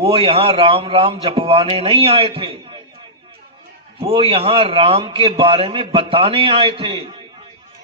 वो यहाँ राम राम जपवाने नहीं आए थे, वो यहाँ राम के बारे में बताने आए थे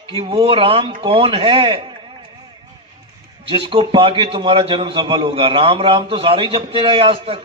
कि वो राम कौन है जिसको पाके तुम्हारा जन्म सफल होगा। राम राम तो सारे ही जपते रहे आज तक।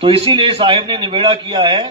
तो इसीलिए साहिब ने निबेड़ा किया है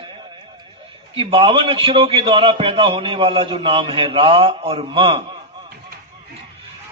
कि 52 अक्षरों के द्वारा पैदा होने वाला जो नाम है रा और मां,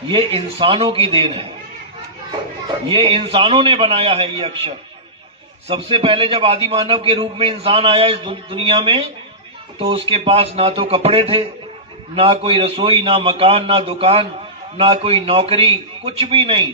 ये इंसानों की देन है, ये इंसानों ने बनाया है ये अक्षर। सबसे पहले जब आदि मानव के रूप में इंसान आया इस दुनिया में, तो उसके पास ना तो कपड़े थे, ना कोई रसोई, ना मकान, ना दुकान, ना कोई नौकरी, कुछ भी नहीं।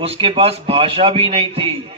उसके पास भाषा भी नहीं थी,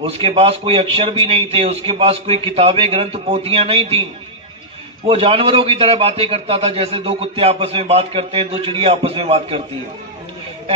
उसके पास कोई अक्षर भी नहीं थे, उसके पास कोई किताबें ग्रंथ पोथियां नहीं थी। वो जानवरों की तरह बातें करता था, जैसे दो कुत्ते आपस में बात करते हैं, दो चिड़िया आपस में बात करती है।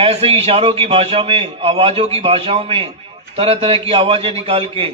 ऐसे ही इशारों की भाषा में, आवाजों की भाषाओं में तरह तरह की आवाजें निकाल के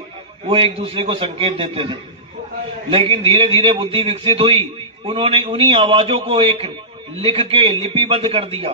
वो एक दूसरे को संकेत देते थे। लेकिन धीरे धीरे बुद्धि विकसित हुई, उन्होंने उन्हीं आवाजों को एक लिख के लिपिबद्ध कर दिया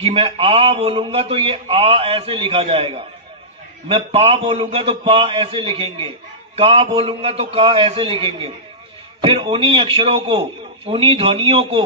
कि मैं आ बोलूंगा तो ये आ ऐसे लिखा जाएगा, मैं पा बोलूंगा तो पा ऐसे लिखेंगे, का बोलूंगा तो का ऐसे लिखेंगे। फिर उन्हीं अक्षरों को, उन्हीं ध्वनियों को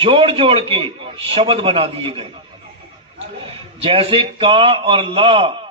जोड़ जोड़ के शब्द बना दिए गए। जैसे का और ला,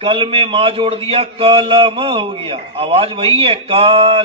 कल में मां जोड़ दिया, क ल म हो गया, आवाज वही है क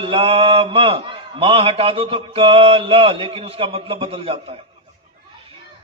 ल म। मां हटा दो तो क ल, लेकिन उसका मतलब बदल जाता है।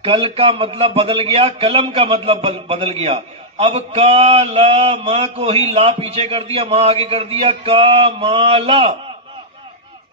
कल का मतलब बदल गया, कलम का मतलब बदल गया। अब क ल म को ही ला पीछे कर दिया, मां आगे कर दिया, क म ल।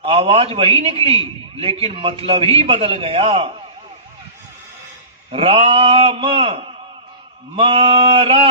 आवाज वही निकली लेकिन मतलब ही बदल गया। राम मारा,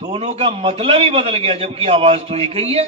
दोनों का मतलब ही बदल गया, जबकि आवाज तो एक ही है।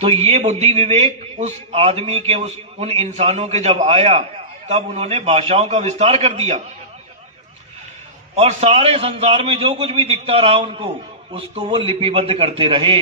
तो ये बुद्धि विवेक उस आदमी के, उन इंसानों के जब आया, तब उन्होंने भाषाओं का विस्तार कर दिया और सारे संसार में जो कुछ भी दिखता रहा उनको, उसको वो लिपिबद्ध करते रहे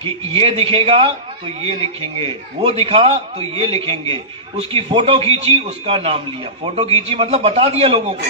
कि ये दिखेगा तो ये लिखेंगे, वो दिखा तो ये लिखेंगे। उसकी फोटो खींची, उसका नाम लिया। फोटो खींची मतलब बता दिया लोगों को,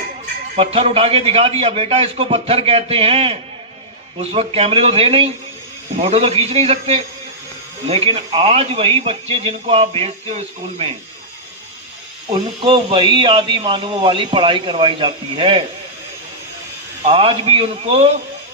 पत्थर उठा के दिखा दिया, बेटा इसको पत्थर कहते हैं। उस वक्त कैमरे तो थे नहीं, फोटो तो खींच नहीं सकते। लेकिन आज वही बच्चे जिनको आप भेजते हो स्कूल में, उनको वही आदि मानवों वाली पढ़ाई करवाई जाती है। आज भी उनको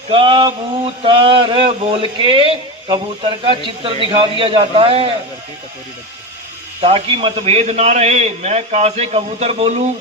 कबूतर बोल के कबूतर का चित्र दिखा दिया जाता है ताकि मतभेद ना रहे। मैं का से कबूतर बोलूं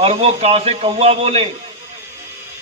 और वो का से कौवा बोले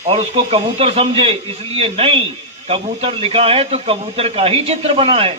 और उसको कबूतर समझे, इसलिए नहीं। कबूतर लिखा है तो कबूतर का ही चित्र बना है,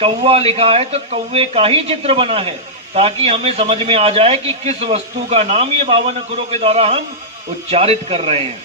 कौवा लिखा है तो कौवे का ही चित्र बना है, ताकि हमें समझ में आ जाए कि किस वस्तु का नाम ये 52 अक्षरों के द्वारा हम उच्चारित कर रहे हैं,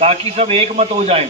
ताकि सब एक मत हो जाए।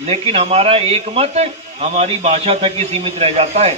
लेकिन हमारा एक मत हमारी भाषा तक ही सीमित रह जाता है।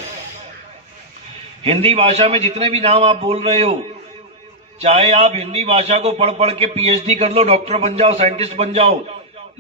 हिंदी भाषा में जितने भी नाम आप बोल रहे हो, चाहे आप हिंदी भाषा को पढ़ पढ़ के पीएचडी कर लो, डॉक्टर बन जाओ, साइंटिस्ट बन जाओ,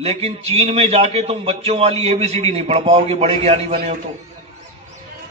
लेकिन चीन में जाके तुम बच्चों वाली एबीसीडी नहीं पढ़ पाओगे, बड़े ज्ञानी बने हो तो।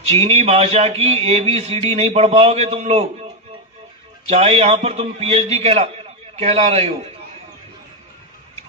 चीनी भाषा की एबीसीडी नहीं पढ़ पाओगे तुम लोग, चाहे यहां पर तुम पीएचडी कहला रहे हो,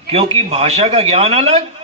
क्योंकि भाषा का ज्ञान अलग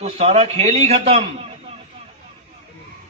तो सारा खेल ही खत्म।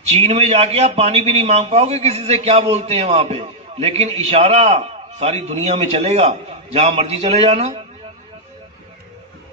चीन में जाके आप पानी भी नहीं मांग पाओगे किसी से, क्या बोलते हैं वहां पे, लेकिन इशारा सारी दुनिया में चलेगा। जहां मर्जी चले जाना,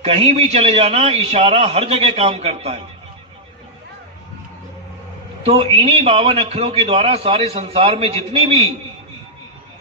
कहीं भी चले जाना, इशारा हर जगह काम करता है। तो इन्हीं 52 अक्षरों के द्वारा सारे संसार में जितनी भी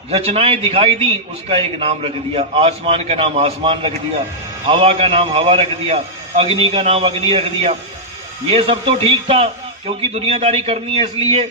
रचनाएं दिखाई दी, उसका एक नाम रख दिया। आसमान का नाम आसमान रख दिया, हवा का नाम हवा रख दिया, अग्नि का नाम अग्नि रख दिया। ये सब तो ठीक था क्योंकि दुनियादारी करनी है, इसलिए।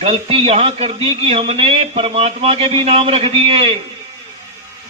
गलती यहां कर दी कि हमने परमात्मा के भी नाम रख दिए।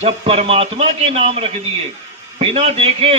जब परमात्मा के नाम रख दिए बिना देखे,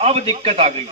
अब दिक्कत आ गई,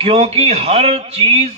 क्योंकि हर चीज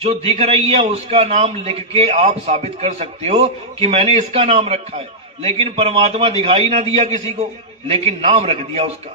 जो दिख रही है उसका नाम लिख के आप साबित कर सकते हो कि मैंने इसका नाम रखा है। लेकिन परमात्मा दिखाई ना दिया किसी को, लेकिन नाम रख दिया उसका।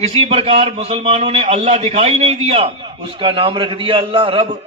इसी प्रकार मुसलमानों ने अल्लाह दिखाई नहीं दिया, उसका नाम रख दिया अल्लाह, रब।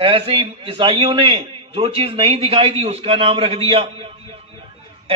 ऐसे ही ईसाइयों ने जो चीज नहीं दिखाई दी उसका नाम रख दिया।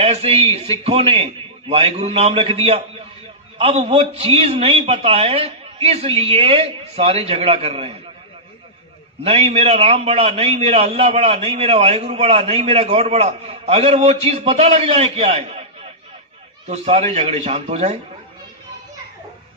ऐसे ही सिखों ने वाहेगुरु नाम रख दिया। अब वो चीज नहीं पता है, इसलिए सारे झगड़ा कर रहे हैं। नहीं मेरा राम बड़ा, नहीं मेरा अल्लाह बड़ा, नहीं मेरा वाहेगुरु बड़ा, नहीं मेरा गॉड बड़ा। अगर वो चीज पता लग जाए क्या है तो सारे झगड़े शांत हो जाए।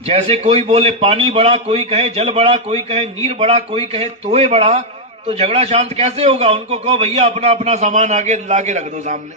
जैसे कोई बोले पानी बड़ा, कोई कहे जल बड़ा, कोई कहे नीर बड़ा, कोई कहे तोए बड़ा, तो झगड़ा शांत कैसे होगा? उनको कहो भैया अपना अपना सामान आगे लाके रख दो सामने।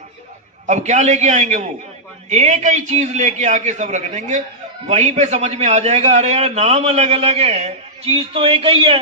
अब क्या लेके आएंगे? वो एक ही चीज लेके आके सब रख देंगे। वहीं पे समझ में आ जाएगा अरे यार नाम अलग अलग है, चीज तो एक ही है।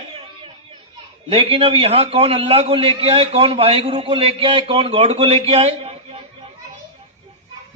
लेकिन अब यहां कौन अल्लाह को लेके आए, कौन वाहेगुरु को लेके आए, कौन गॉड को लेके आए?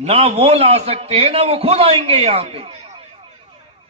ना वो ला सकते हैं ना वो खुद आएंगे यहाँ पे।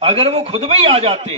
अगर वो खुद भी आ जाते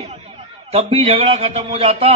तब भी झगड़ा खत्म हो जाता।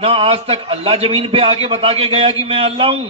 ना आज तक अल्लाह जमीन पे आके बता के गया कि मैं अल्लाह हूं,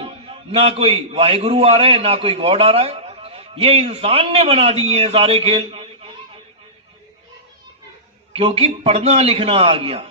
ना कोई वाहेगुरु आ रहे हैं, ना कोई गॉड आ रहा है। ये इंसान ने बना दिए हैं सारे खेल, क्योंकि पढ़ना लिखना आ गया।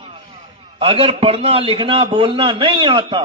अगर पढ़ना लिखना बोलना नहीं आता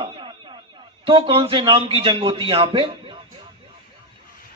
तो कौन से नाम की जंग होती यहां पे?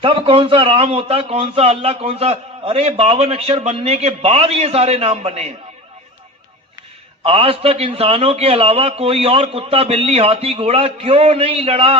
तब कौन सा राम होता, कौन सा अल्लाह, कौन सा? अरे 52 अक्षर बनने के बाद ये सारे नाम बने हैं। आज तक इंसानों के अलावा कोई और कुत्ता बिल्ली हाथी घोड़ा क्यों नहीं लड़ा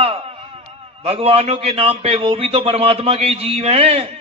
भगवानों के नाम पे? वो भी तो परमात्मा के ही जीव हैं।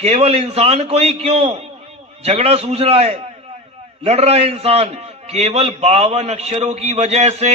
केवल इंसान को ही क्यों झगड़ा सूझ रहा है, लड़ रहा है इंसान? केवल 52 अक्षरों की वजह से,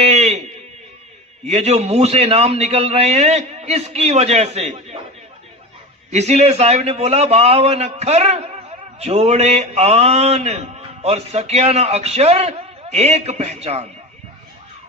ये जो मुंह से नाम निकल रहे हैं इसकी वजह से। इसीलिए साहिब ने बोला 52 अक्षर जोड़े आन और सकिया न अक्षर एक पहचान।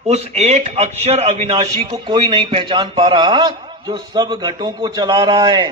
उस एक अक्षर अविनाशी को कोई नहीं पहचान पा रहा जो सब घटों को चला रहा है।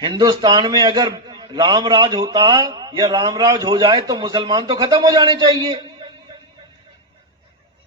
हिंदुस्तान में अगर रामराज होता या रामराज हो जाए तो मुसलमान तो खत्म हो जाने चाहिए।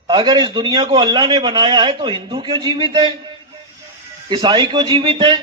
अगर इस दुनिया को अल्लाह ने बनाया है तो हिंदू क्यों जीवित है, ईसाई क्यों जीवित है?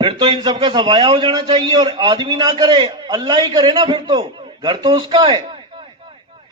फिर तो इन सबका सफाया हो जाना चाहिए। और आदमी ना करे, अल्लाह ही करे ना, फिर तो घर तो उसका है।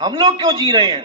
हम लोग क्यों जी रहे हैं?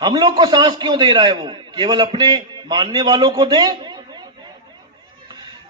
हम लोग को सांस क्यों दे रहा है? वो केवल अपने मानने वालों को दे।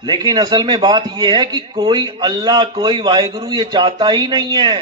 लेकिन असल में बात यह है कि कोई अल्लाह कोई वाहेगुरु ये चाहता ही नहीं है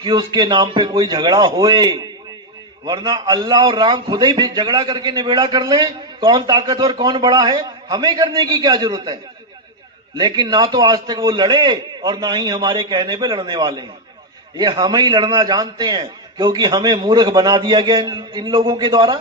कि उसके नाम पे कोई झगड़ा होए। वरना अल्लाह और राम खुद ही झगड़ा करके निबेड़ा कर ले। कौन ताकतवर कौन बड़ा है, हमें करने की क्या जरूरत है? लेकिन ना तो आज तक वो लड़े और ना ही हमारे कहने पे लड़ने वाले हैं। ये हम ही लड़ना जानते हैं, क्योंकि हमें मूर्ख बना दिया गया इन लोगों के द्वारा,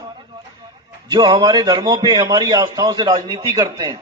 जो हमारे धर्मों पे हमारी आस्थाओं से राजनीति करते हैं।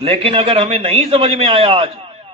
लेकिन अगर हमें नहीं समझ में आया आज,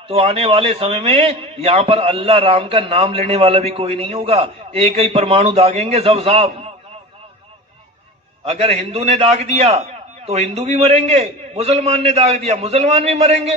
तो आने वाले समय में यहां पर अल्लाह राम का नाम लेने वाला भी कोई नहीं होगा। एक ही परमाणु दागेंगे सब साहब। अगर हिंदू ने दाग दिया तो हिंदू भी मरेंगे, मुसलमान ने दाग दिया मुसलमान भी मरेंगे।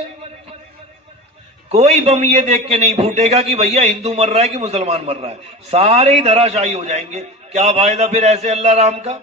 कोई बम ये देख के नहीं फूटेगा कि भैया हिंदू मर रहा है कि मुसलमान मर रहा है। सारे ही धराशायी हो जाएंगे। क्या फायदा फिर ऐसे अल्लाह राम का?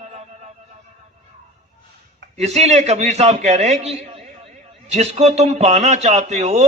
इसीलिए कबीर साहब कह रहे हैं कि जिसको तुम पाना चाहते हो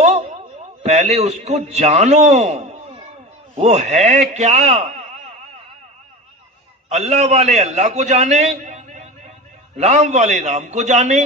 पहले उसको जानो, वो है क्या। अल्लाह वाले अल्लाह को जाने, राम वाले राम को जाने।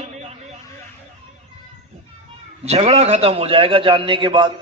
झगड़ा खत्म हो जाएगा जानने के बाद,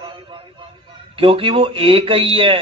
क्योंकि वो एक ही है।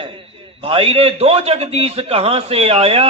भाई रे दो जगदीश कहां से आया,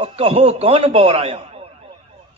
और कहो कौन बौर आया।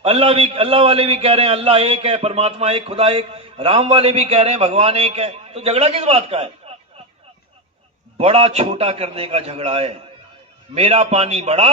अल्लाह वाले भी कह रहे हैं अल्लाह एक है, परमात्मा एक, खुदा एक। राम वाले भी कह रहे हैं भगवान एक है। तो झगड़ा किस बात का है? बड़ा छोटा करने का झगड़ा है। मेरा पानी बड़ा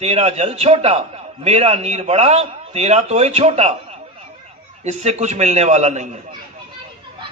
तेरा जल छोटा, मेरा नीर बड़ा तेरा तोय छोटा। इससे कुछ मिलने वाला नहीं है।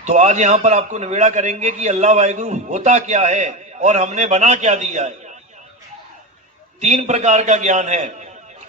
तो आज यहां पर आपको निवेड़ा करेंगे कि अल्लाह वाहेगुरु होता क्या है और हमने बना क्या दिया है। 3 प्रकार का ज्ञान है।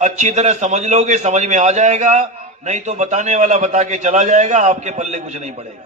अच्छी तरह समझ लोगे समझ में आ जाएगा, नहीं तो बताने वाला बता के चला जाएगा, आपके पल्ले कुछ नहीं पड़ेगा।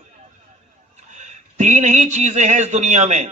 3 ही चीजें हैं इस दुनिया में,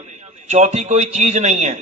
चौथी कोई चीज नहीं है।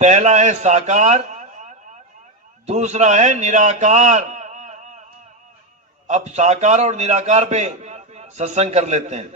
पहला है साकार, दूसरा है निराकार। अब साकार और निराकार पे सत्संग कर लेते हैं,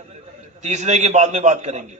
तीसरे के बाद में बात करेंगे।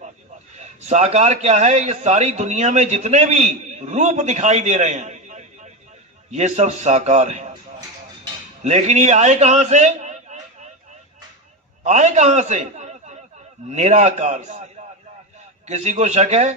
साकार क्या है? ये सारी दुनिया में जितने भी रूप दिखाई दे रहे हैं ये सब साकार है। लेकिन ये आए कहां से? आए कहां से? निराकार से। किसी को शक है?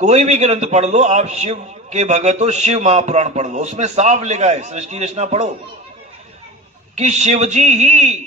कोई भी ग्रंथ पढ़ लो आप, शिव के भगत हो, शिव महापुराण पढ़ लो, उसमें साफ लिखा है, सृष्टि रचना पढ़ो, कि शिवजी ही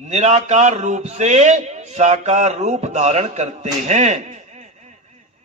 निराकार रूप से साकार रूप धारण करते हैं।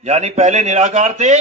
यानी पहले निराकार थे,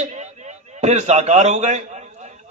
फिर साकार हो गए।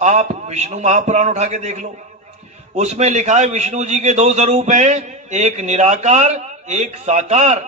आप विष्णु महापुराण उठा के देख लो, उसमें लिखा है विष्णु जी के दो स्वरूप हैं, एक निराकार, एक साकार।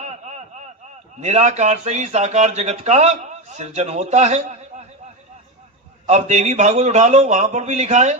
निराकार से ही साकार जगत का सृजन होता है। अब देवी भागवत उठा लो, वहां पर भी लिखा है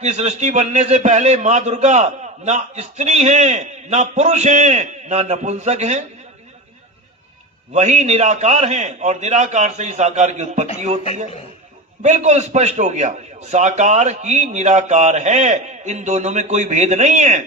कि सृष्टि बनने से पहले मां दुर्गा ना स्त्री हैं, ना पुरुष हैं, ना नपुंसक हैं, वही निराकार हैं, और निराकार से ही साकार की उत्पत्ति होती है। बिल्कुल स्पष्ट हो गया, साकार ही निराकार है, इन दोनों में कोई भेद नहीं है।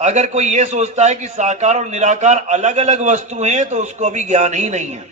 अगर कोई ये सोचता है कि साकार और निराकार अलग अलग वस्तु हैं, तो उसको अभी ज्ञान ही नहीं है।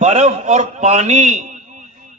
बर्फ और पानी,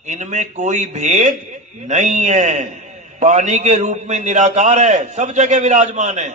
इनमें कोई भेद नहीं है। पानी के रूप में निराकार है, सब जगह विराजमान है।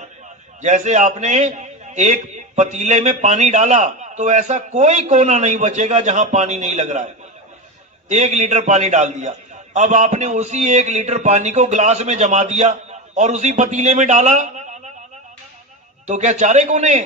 जैसे आपने एक पतीले में पानी डाला तो ऐसा कोई कोना नहीं बचेगा जहां पानी नहीं लग रहा है। 1 लीटर पानी डाल दिया, अब आपने उसी 1 लीटर पानी को ग्लास में जमा दिया और उसी पतीले में डाला, तो क्या चारे कोने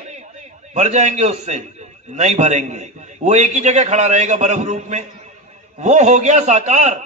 भर जाएंगे? उससे नहीं भरेंगे, वो एक ही जगह खड़ा रहेगा बर्फ रूप में। वो हो गया साकार,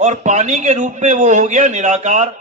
और पानी के रूप में वो हो गया निराकार।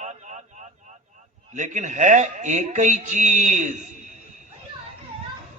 लेकिन है एक ही चीज।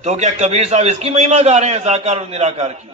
तो क्या कबीर साहब इसकी महिमा गा रहे हैं, साकार और निराकार की?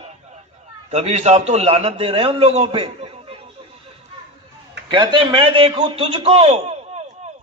कबीर साहब तो लानत दे रहे हैं उन लोगों पे। कहते मैं देखूं तुझको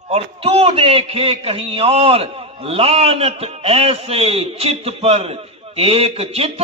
और तू देखे कहीं और, लानत ऐसे चित पर एक चित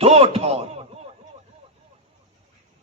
दो ठौर।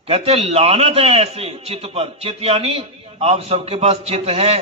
कहते लानत है ऐसे चित पर। चित यानी आप सबके पास चित है।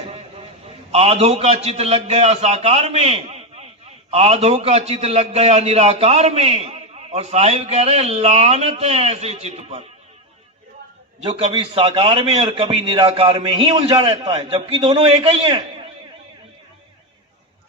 आधों का चित लग गया साकार में, आधों का चित लग गया निराकार में, और साहिब कह रहे लानत है ऐसे चित पर जो कभी साकार में और कभी निराकार में ही उलझा रहता है, जबकि दोनों एक ही हैं।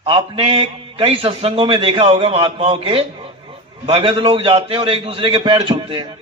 आपने कई सत्संगों में देखा होगा, महात्माओं के भगत लोग जाते हैं और एक दूसरे के पैर छूते हैं।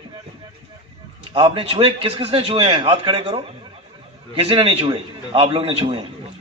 आपने छुए? किस किस ने छुए हैं? हाथ खड़े करो। किसी ने नहीं छुए, आप लोग ने छुए हैं।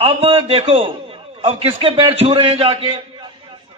अब देखो, अब किसके पैर छू रहे हैं जाके?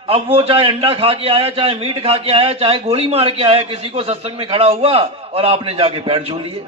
अब वो चाहे अंडा खा के आया, चाहे मीट खा के आया, चाहे गोली मार के आया, किसी को सत्संग में खड़ा हुआ और आपने जाके पैर छू लिए।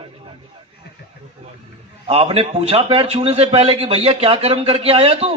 आपने पूछा पैर छूने से पहले कि भैया क्या कर्म करके आया तू?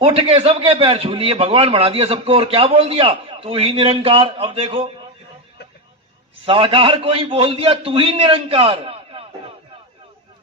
उठ के सबके पैर छू लिए, भगवान बना दिया सबको, और क्या बोल दिया? तू ही निरंकार। अब देखो, साकार को ही बोल दिया तू ही निरंकार।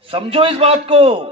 समझो इस बात को।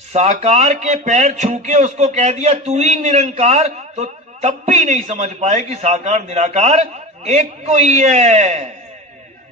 साकार के पैर छू के उसको कह दिया तू ही निरंकार, तो तब भी नहीं समझ पाए कि साकार निराकार एक को ही है,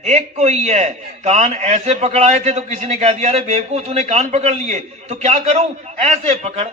एक को ही है। कान ऐसे पकड़ाए थे तो किसी ने कह दिया अरे बेवकूफ तूने कान पकड़ लिए, तो क्या करूं? ऐसे पकड़।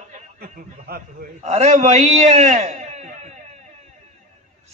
अरे वही है।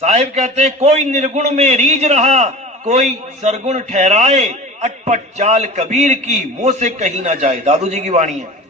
साहिब कहते हैं कोई निर्गुण में रीझ रहा, कोई सरगुण ठहराए, अटपट चाल कबीर की मुंह से कही ना जाए। दादू जी की वाणी है।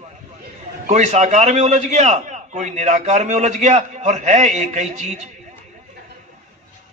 कोई साकार में उलझ गया, कोई निराकार में उलझ गया, और है एक ही चीज।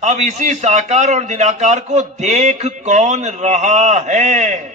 अब इसी साकार और निराकार को देख कौन रहा है?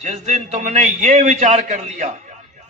जिस दिन तुमने ये विचार कर लिया,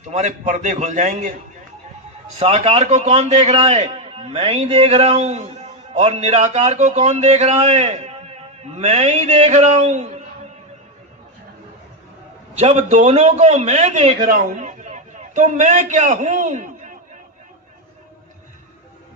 तुम्हारे पर्दे खुल जाएंगे। साकार को कौन देख रहा है? मैं ही देख रहा हूं। और निराकार को कौन देख रहा है? मैं ही देख रहा हूं। जब दोनों को मैं देख रहा हूं तो मैं क्या हूं?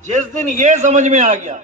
जिस दिन ये समझ में आ गया,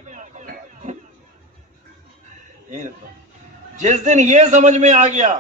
जिस दिन ये समझ में आ गया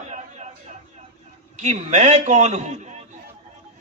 कि मैं कौन हूं,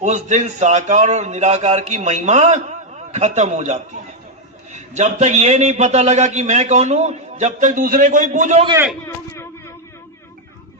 उस दिन साकार और निराकार की महिमा खत्म हो जाती है। जब तक ये नहीं पता लगा कि मैं कौन हूं, जब तक दूसरे को ही पूजोगे,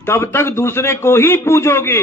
तब तक दूसरे को ही पूजोगे।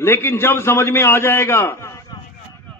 लेकिन जब समझ में आ जाएगा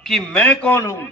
कि मैं कौन हूं,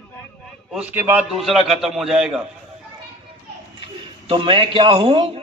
उसके बाद दूसरा खत्म हो जाएगा। तो मैं क्या हूं?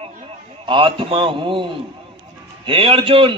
आत्मा हूं। हे अर्जुन,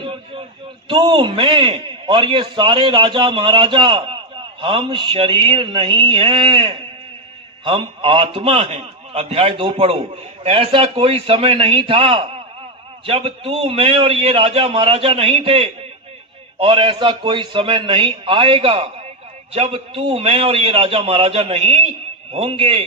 तू मैं और ये सारे राजा महाराजा हम शरीर नहीं हैं, हम आत्मा हैं। अध्याय 2 पढ़ो। ऐसा कोई समय नहीं था जब तू, मैं और ये राजा महाराजा नहीं थे, और ऐसा कोई समय नहीं आएगा जब तू, मैं और ये राजा महाराजा नहीं होंगे।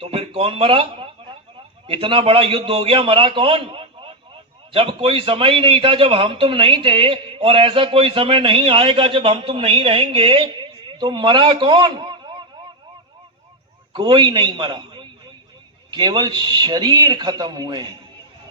तो फिर कौन मरा? इतना बड़ा युद्ध हो गया, मरा कौन? जब कोई समय ही नहीं था जब हम तुम नहीं थे, और ऐसा कोई समय नहीं आएगा जब हम तुम नहीं रहेंगे, तो मरा कौन? कोई नहीं मरा, केवल शरीर खत्म हुए हैं।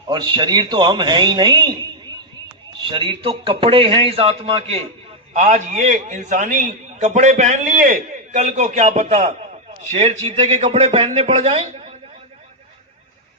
और शरीर तो हम हैं ही नहीं, शरीर तो कपड़े हैं इस आत्मा के। आज ये इंसानी कपड़े पहन लिए, कल को क्या पता शेर चीते के कपड़े पहनने पड़ जाएं।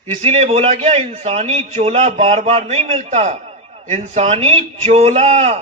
इसीलिए बोला गया इंसानी चोला बार बार नहीं मिलता। इंसानी चोला,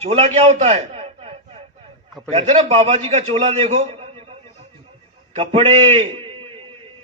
चोला क्या होता है? कहते ना बाबा जी का चोला देखो, कपड़े।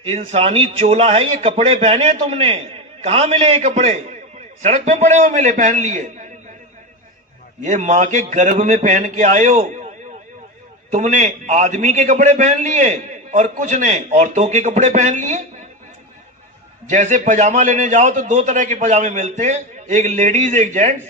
इंसानी चोला है ये, कपड़े पहने तुमने। कहां मिले ये कपड़े? सड़क पे पड़े हुए मिले, पहन लिए। ये मां के गर्भ में पहन के आए हो। तुमने आदमी के कपड़े पहन लिए और कुछ ने औरतों के कपड़े पहन लिए। जैसे पजामा लेने जाओ तो 2 तरह के पजामे मिलते हैं, एक लेडीज एक जेंट्स।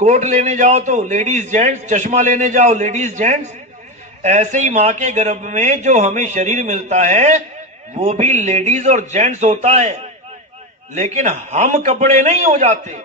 कोट लेने जाओ तो लेडीज जेंट्स, चश्मा लेने जाओ लेडीज जेंट्स। ऐसे ही मां के गर्भ में जो हमें शरीर मिलता है वो भी लेडीज और जेंट्स होता है, लेकिन हम कपड़े नहीं हो जाते,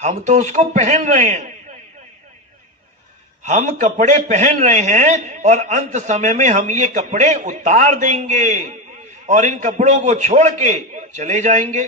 हम तो उसको पहन रहे हैं। हम कपड़े पहन रहे हैं और अंत समय में हम ये कपड़े उतार देंगे और इन कपड़ों को छोड़ के चले जाएंगे।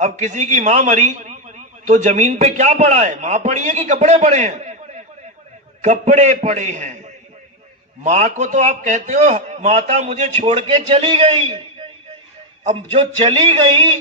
अब किसी की मां मरी तो जमीन पे क्या पड़ा है? मां पड़ी है कि कपड़े पड़े हैं? कपड़े पड़े हैं। मां को तो आप कहते हो माता मुझे छोड़ के चली गई। अब जो चली गई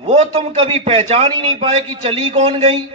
वो तुम कभी पहचान ही नहीं पाए कि चली कौन गई।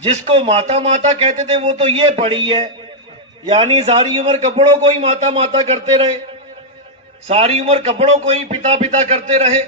जिसको माता माता कहते थे वो तो ये पड़ी है, यानी सारी उम्र कपड़ों को ही माता माता करते रहे, सारी उम्र कपड़ों को ही पिता पिता करते रहे।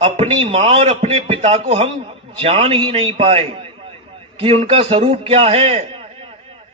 अपनी मां और अपने पिता को हम जान ही नहीं पाए कि उनका स्वरूप क्या है।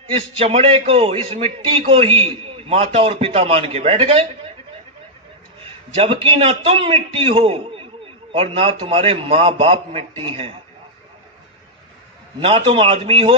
इस चमड़े को, इस मिट्टी को ही माता और पिता मान के बैठ गए, जबकि ना तुम मिट्टी हो और ना तुम्हारे मां बाप मिट्टी हैं। ना तुम आदमी हो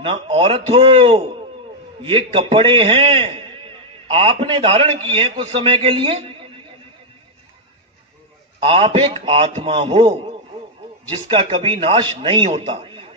ना औरत हो, ये कपड़े हैं, आपने धारण किए हैं कुछ समय के लिए। आप एक आत्मा हो जिसका कभी नाश नहीं होता।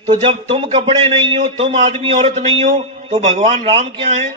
तो जब तुम कपड़े नहीं हो, तुम आदमी औरत नहीं हो, तो भगवान राम क्या हैं?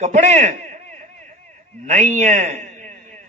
कपड़े हैं? नहीं है।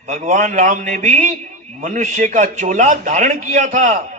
भगवान राम ने भी मनुष्य का चोला धारण किया था।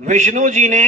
विष्णु जी ने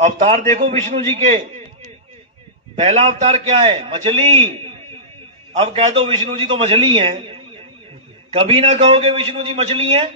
अवतार देखो, विष्णु जी के पहला अवतार क्या है? मछली। अब कह दो विष्णु जी तो मछली हैं, कभी ना कहोगे विष्णु जी मछली हैं।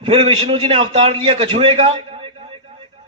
फिर विष्णु जी ने अवतार लिया कछुए का,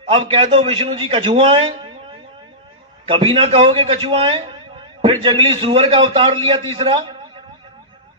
अब कह दो विष्णु जी कछुआ है, कभी ना कहोगे कछुआ है। फिर जंगली सुअर का अवतार लिया तीसरा,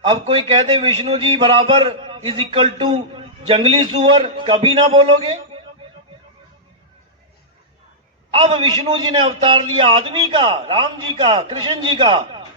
अब कोई कह दे विष्णु जी बराबर इज इक्वल टू जंगली सुअर, कभी ना बोलोगे। अब विष्णु जी ने अवतार लिया आदमी का, राम जी का, कृष्ण जी का।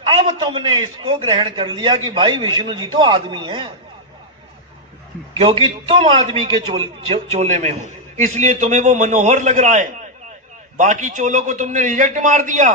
अब तुमने इसको ग्रहण कर लिया कि भाई विष्णु जी तो आदमी हैं, क्योंकि तुम आदमी के चोले में हो, इसलिए तुम्हें वो मनोहर लग रहा है। बाकी चोलों को तुमने रिजेक्ट मार दिया,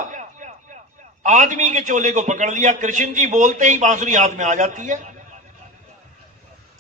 आदमी के चोले को पकड़ लिया। कृष्ण जी बोलते ही बांसुरी हाथ में आ जाती है।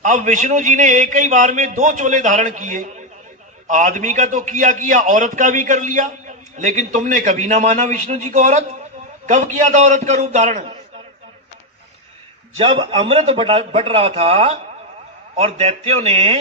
अब विष्णु जी ने एक ही बार में 2 चोले धारण किए, आदमी का तो किया, औरत का भी कर लिया, लेकिन तुमने कभी ना माना विष्णु जी को औरत। कब किया था औरत का रूप धारण? जब अमृत बट रहा था और दैत्यों ने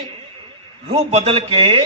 रूप बदल के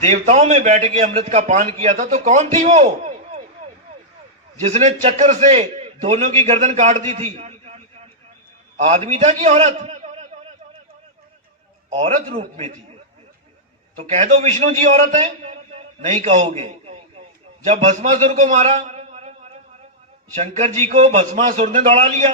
देवताओं में बैठ के अमृत का पान किया था, तो कौन थी वो जिसने चक्र से दोनों की गर्दन काट दी थी? आदमी था कि औरत? औरत रूप में थी। तो कह दो विष्णु जी औरत है? नहीं कहोगे। जब भस्मासुर को मारा, शंकर जी को भस्मासुर ने दौड़ा लिया,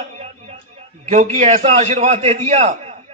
क्योंकि ऐसा आशीर्वाद दे दिया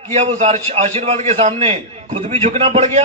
कि अब उस आशीर्वाद के सामने खुद भी झुकना पड़ गया।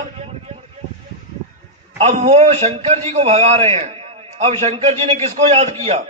अब वो शंकर जी को भगा रहे हैं। अब शंकर जी ने किसको याद किया?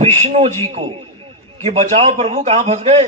विष्णु जी को, कि बचाओ प्रभु, कहां फंस गए।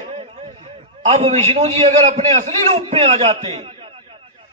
अब विष्णु जी अगर अपने असली रूप में आ जाते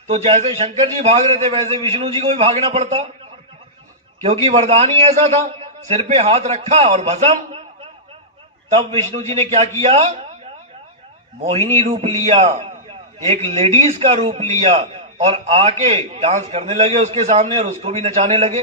तो जैसे शंकर जी भाग रहे थे वैसे विष्णु जी को भी भागना पड़ता, क्योंकि वरदान ही ऐसा था। सिर पे हाथ रखा और भस्म। तब विष्णु जी ने क्या किया? मोहिनी रूप लिया, एक लेडीज का रूप लिया और आके डांस करने लगे उसके सामने और उसको भी नचाने लगे।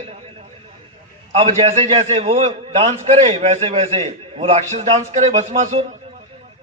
अब जैसे जैसे वो डांस करे वैसे वैसे वो राक्षस डांस करे, भस्मासुर।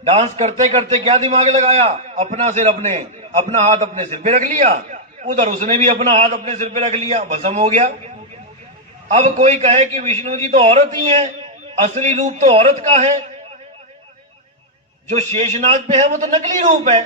डांस करते करते क्या दिमाग लगाया? अपना हाथ अपने सिर पे रख लिया, उधर उसने भी अपना हाथ अपने सिर पे रख लिया, भस्म हो गया। अब कोई कहे कि विष्णु जी तो औरत ही है, असली रूप तो औरत का है, जो शेषनाग पे है वो तो नकली रूप है,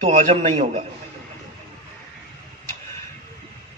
तो हजम नहीं होगा।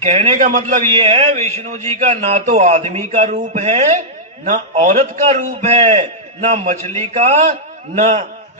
कहने का मतलब ये है, विष्णु जी का ना तो आदमी का रूप है, ना औरत का रूप है, ना मछली का, ना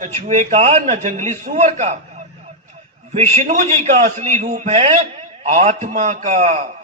कछुए का, ना जंगली सूअर का। विष्णु जी का असली रूप है आत्मा का।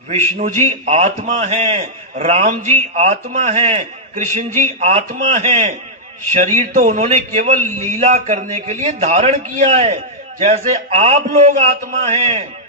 विष्णु जी आत्मा है, राम जी आत्मा है, कृष्ण जी आत्मा है। शरीर तो उन्होंने केवल लीला करने के लिए धारण किया है, जैसे आप लोग आत्मा हैं।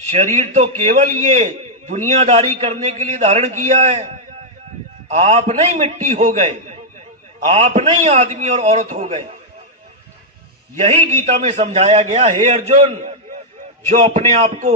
शरीर तो केवल ये दुनियादारी करने के लिए धारण किया है। आप नहीं मिट्टी हो गए, आप नहीं आदमी और औरत हो गए। यही गीता में समझाया गया। हे अर्जुन, जो अपने आप को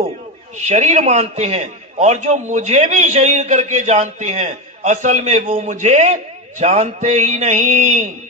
शरीर मानते हैं और जो मुझे भी शरीर करके जानते हैं, असल में वो मुझे जानते ही नहीं।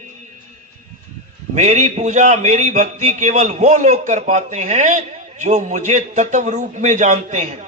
मेरी पूजा, मेरी भक्ति केवल वो लोग कर पाते हैं जो मुझे तत्व रूप में जानते हैं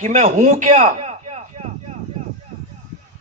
कि मैं हूं क्या।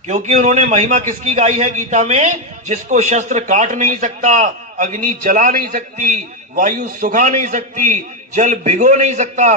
क्योंकि उन्होंने महिमा किसकी गाई है गीता में? जिसको शस्त्र काट नहीं सकता, अग्नि जला नहीं सकती, वायु सुखा नहीं सकती, जल भिगो नहीं सकता।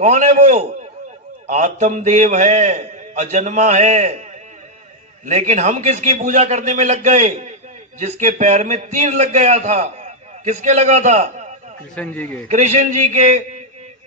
कौन है वो? आत्मदेव है, अजन्मा है। लेकिन हम किसकी पूजा करने में लग गए? जिसके पैर में तीर लग गया था। किसके लगा था? कृष्ण जी के। कृष्ण जी के।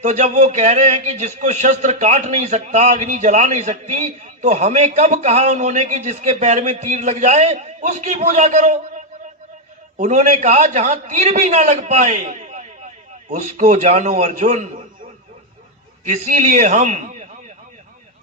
तो जब वो कह रहे हैं कि जिसको शस्त्र काट नहीं सकता, अग्नि जला नहीं सकती, तो हमें कब कहा उन्होंने कि जिसके पैर में तीर लग जाए उसकी पूजा करो? उन्होंने कहा जहां तीर भी ना लग पाए उसको जानो अर्जुन। इसीलिए हम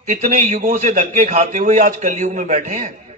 इतने युगों से धक्के खाते हुए आज कलयुग में बैठे हैं।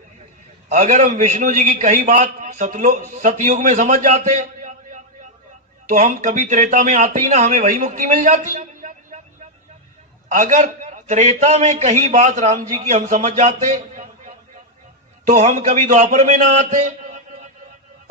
अगर हम विष्णु जी की कही बात सतयुग में समझ जाते तो हम कभी त्रेता में आते ही ना, हमें वही मुक्ति मिल जाती। अगर त्रेता में कही बात राम जी की हम समझ जाते तो हम कभी द्वापर में ना आते,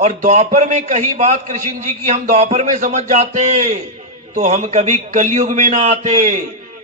और द्वापर में कही बात कृष्ण जी की हम द्वापर में समझ जाते तो हम कभी कलयुग में ना आते।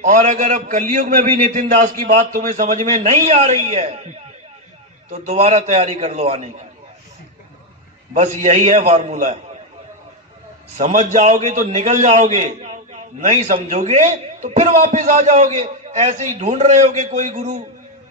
और अगर अब कलयुग में भी नितिन दास की बात तुम्हें समझ में नहीं आ रही है तो दोबारा तैयारी कर लो आने की। बस यही है फॉर्मूला। समझ जाओगे तो निकल जाओगे, नहीं समझोगे तो फिर वापस आ जाओगे। ऐसे ही ढूंढ रहे होगे कोई गुरु,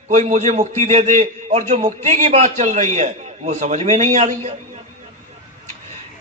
कोई मुझे मुक्ति दे दे, और जो मुक्ति की बात चल रही है वो समझ में नहीं आ रही है।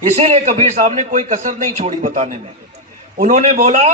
इसीलिए कबीर साहब ने कोई कसर नहीं छोड़ी बताने में। उन्होंने बोला,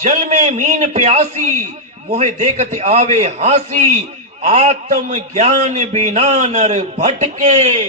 जल में मीन प्यासी, मोहे देखत आवे हासी, आत्म ज्ञान बिना नर भटके।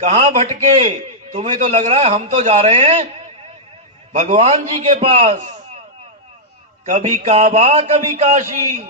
कहां भटके? तुम्हें तो लग रहा है हम तो जा रहे हैं भगवान जी के पास। कभी काबा कभी काशी।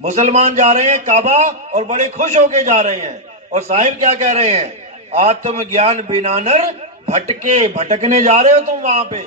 मुसलमान जा रहे हैं काबा और बड़े खुश होके जा रहे हैं, और साहिब क्या कह रहे हैं? आत्म ज्ञान बिना नर भटके। भटकने जा रहे हो तुम वहां पे,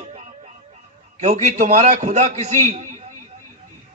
क्योंकि तुम्हारा खुदा किसी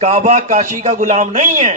काबा काशी का गुलाम नहीं है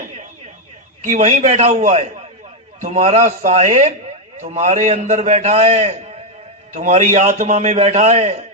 कि वहीं बैठा हुआ है। तुम्हारा साहिब तुम्हारे अंदर बैठा है, तुम्हारी आत्मा में बैठा है।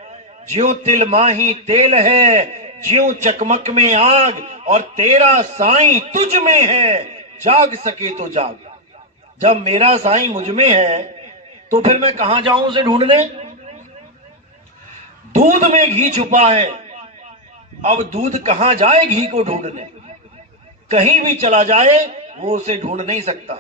ज्यों तिल माही तेल है, ज्यों चकमक में आग, और तेरा साईं तुझ में है, जाग सके तो जाग। जब मेरा साईं मुझ में है तो फिर मैं कहां जाऊं उसे ढूंढने? दूध में घी छुपा है, अब दूध कहां जाए घी को ढूंढने? कहीं भी चला जाए वो उसे ढूंढ नहीं सकता,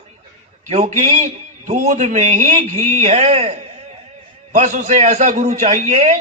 क्योंकि दूध में ही घी है। बस उसे ऐसा गुरु चाहिए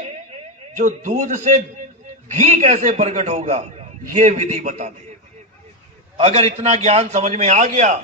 जो दूध से घी कैसे प्रकट होगा ये विधि बता दे। अगर इतना ज्ञान समझ में आ गया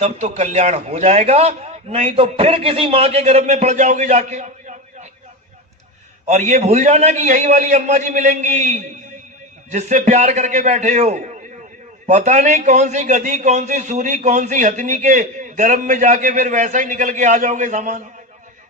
तब तो कल्याण हो जाएगा, नहीं तो फिर किसी मां के गर्भ में पड़ जाओगे जाके। और ये भूल जाना कि यही वाली अम्मा जी मिलेंगी जिससे प्यार करके बैठे हो। पता नहीं कौन सी गधी, कौन सी सूरी, कौन सी हथनी के गर्भ में जाके फिर वैसा ही निकल के आ जाओगे सामान।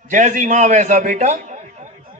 जैसी मां वैसा बेटा।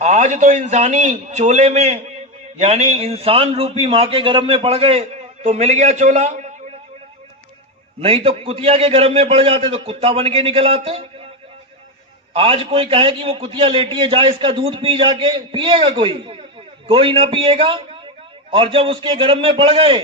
आज तो इंसानी चोले में यानी इंसान रूपी मां के गर्भ में पड़ गए तो मिल गया चोला, नहीं तो कुतिया के गर्भ में पड़ जाते तो कुत्ता बन के निकल आते। आज कोई कहे कि वो कुतिया लेटी है, जा इसका दूध पी, जाके पिएगा कोई ना पिएगा। और जब उसके गर्भ में पड़ गए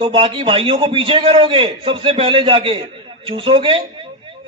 तो बाकी भाइयों को पीछे करोगे, सबसे पहले जाके चूसोगे,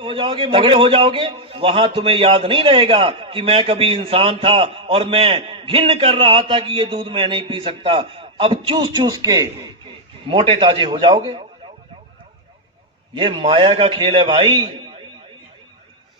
हो जाओगे, तगड़े हो जाओगे। वहां तुम्हें याद नहीं रहेगा कि मैं कभी इंसान था और मैं घिन कर रहा था कि ये दूध मैं नहीं पी सकता। अब चूस चूस के मोटे ताजे हो जाओगे। ये माया का खेल है भाई,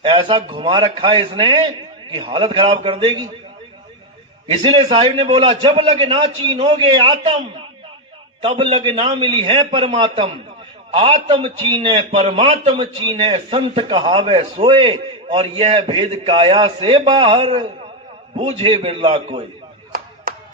ऐसा घुमा रखा है इसने कि हालत खराब कर देगी। इसीलिए साहिब ने बोला, जब लग ना चीनोगे आत्म तब लग ना मिली है परमात्म। आत्म चीने परमात्म चीने संत कहावे सोए, और यह भेद काया से बाहर बूझे बिरला कोई।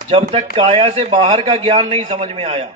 जब तक काया से बाहर का ज्ञान नहीं समझ में आया,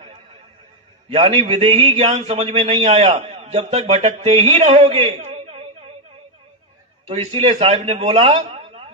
यानी विदेही ज्ञान समझ में नहीं आया, जब तक भटकते ही रहोगे। तो इसीलिए साहिब ने बोला,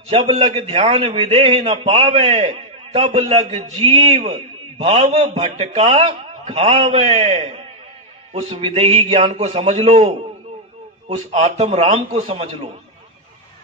जब लग ध्यान विदेह न पावे तब लग जीव भव भटका खावे। उस विदेही ज्ञान को समझ लो, उस आत्म राम को समझ लो।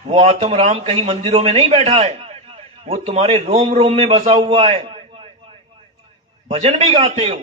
वो आत्म राम कहीं मंदिरों में नहीं बैठा है, वो तुम्हारे रोम रोम में बसा हुआ है। भजन भी गाते हो,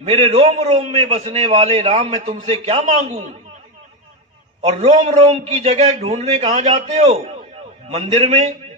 मेरे रोम रोम में बसने वाले राम मैं तुमसे क्या मांगू। और रोम रोम की जगह ढूंढने कहां जाते हो? मंदिर में।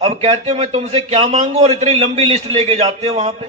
अब कहते हो मैं तुमसे क्या मांगू, और इतनी लंबी लिस्ट लेके जाते हो वहां पे।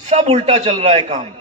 सब उल्टा चल रहा है काम।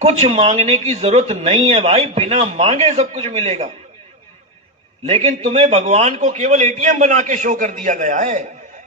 कुछ मांगने की जरूरत नहीं है भाई, बिना मांगे सब कुछ मिलेगा। लेकिन तुम्हें भगवान को केवल एटीएम बना के शो कर दिया गया है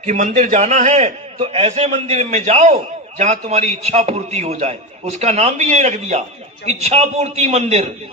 कि मंदिर जाना है तो ऐसे मंदिर में जाओ जहां तुम्हारी इच्छा पूर्ति हो जाए। उसका नाम भी यही रख दिया, इच्छा पूर्ति मंदिर।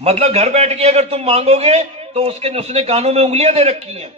मतलब घर बैठ के अगर तुम मांगोगे तो उसने कानों में उंगलियां दे रखी हैं,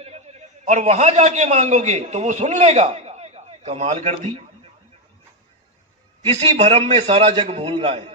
और वहां जाके मांगोगे तो वो सुन लेगा। कमाल कर दी। इसी भरम में सारा जग भूल रहा है।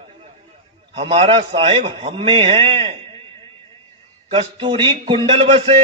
हमारा साहेब हम में है। कस्तूरी कुंडल बसे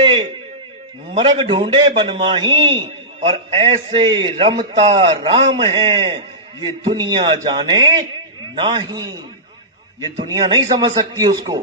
मरग ढूंढे बनमाही, और ऐसे रमता राम है ये दुनिया जाने नाही। ये दुनिया नहीं समझ सकती उसको,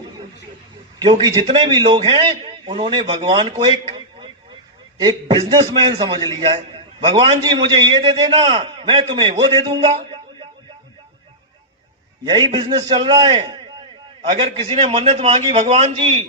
क्योंकि जितने भी लोग हैं उन्होंने भगवान को एक बिजनेसमैन समझ लिया है। भगवान जी मुझे ये दे देना, मैं तुम्हें वो दे दूंगा। यही बिजनेस चल रहा है। अगर किसी ने मन्नत मांगी, भगवान जी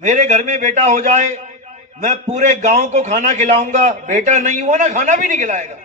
मेरे घर में बेटा हो जाए, मैं पूरे गांव को खाना खिलाऊंगा, बेटा नहीं हुआ ना खाना भी नहीं खिलाएगा।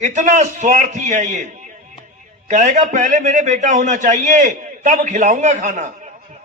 इतना स्वार्थी है ये। कहेगा पहले मेरे बेटा होना चाहिए तब खिलाऊंगा खाना।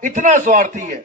इतना स्वार्थी है।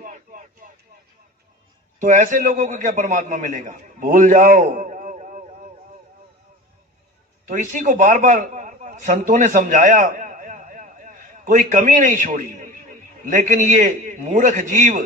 तो ऐसे लोगों को क्या परमात्मा मिलेगा? भूल जाओ। तो इसी को बार बार संतों ने समझाया, कोई कमी नहीं छोड़ी, लेकिन ये मूर्ख जीव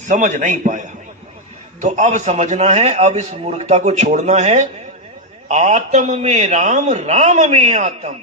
समझ नहीं पाया। तो अब समझना है, अब इस मूर्खता को छोड़ना है। आत्म में राम, राम में आत्म,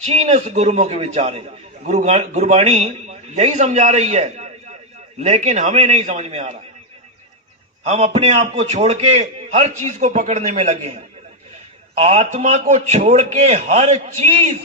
चीनस गुरुमुख विचारे। गुरबाणी यही समझा रही है, लेकिन हमें नहीं समझ में आ रहा। हम अपने आप को छोड़ के हर चीज को पकड़ने में लगे हैं। आत्मा को छोड़ के हर चीज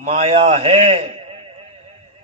माया है।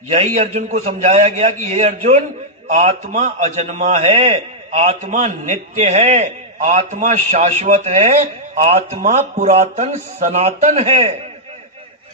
यही अर्जुन को समझाया गया कि हे अर्जुन, आत्मा अजन्मा है, आत्मा नित्य है, आत्मा शाश्वत है, आत्मा पुरातन सनातन है।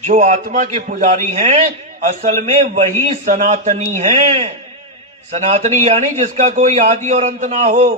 जो आत्मा के पुजारी हैं असल में वही सनातनी हैं। सनातनी यानी जिसका कोई आदि और अंत ना हो।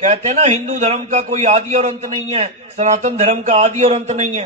कहते हैं ना हिंदू धर्म का कोई आदि और अंत नहीं है, सनातन धर्म का आदि और अंत नहीं है।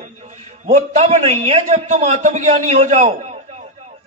वो तब नहीं है जब तुम आत्मज्ञानी हो जाओ।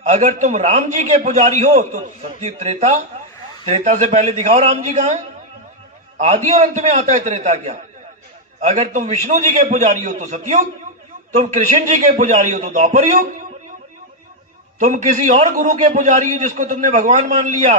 अगर तुम राम जी के पुजारी हो तो सत्य त्रेता, त्रेता से पहले दिखाओ राम जी कहां है? आदि और अंत में आता है त्रेता क्या? अगर तुम विष्णु जी के पुजारी हो तो सतयुग, तुम कृष्ण जी के पुजारी हो तो द्वापर युग, तुम किसी और गुरु के पुजारी हो जिसको तुमने भगवान मान लिया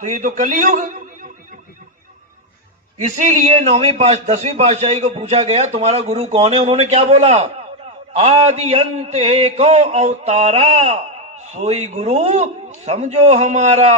तो ये तो कलयुग। इसीलिए 10वीं पातशाही को पूछा गया तुम्हारा गुरु कौन है? उन्होंने क्या बोला? आदि अंत एको अवतारा, सोई गुरु समझो हमारा।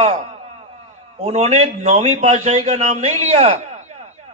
उन्होंने 9वीं पातशाही का नाम नहीं लिया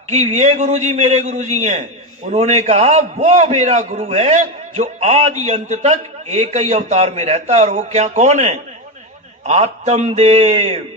कि ये गुरुजी मेरे गुरुजी हैं। उन्होंने कहा वो मेरा गुरु है जो आदि अंत तक एक ही अवतार में रहता है। और वो क्या कौन है? आत्मदेव।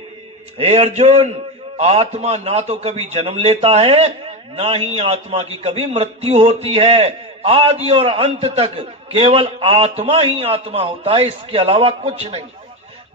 हे अर्जुन, आत्मा ना तो कभी जन्म लेता है ना ही आत्मा की कभी मृत्यु होती है। आदि और अंत तक केवल आत्मा ही आत्मा होता है, इसके अलावा कुछ नहीं।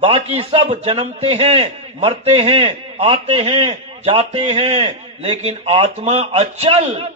बाकी सब जन्मते हैं, मरते हैं, आते हैं, जाते हैं, लेकिन आत्मा अचल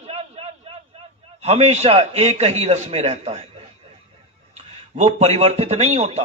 हमेशा एक ही रस में रहता है। वो परिवर्तित नहीं होता,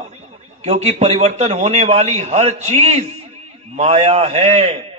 क्योंकि परिवर्तन होने वाली हर चीज माया है।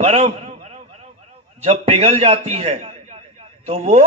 बर्फ जब पिघल जाती है तो वो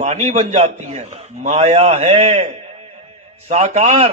पानी बन जाती है, माया है। साकार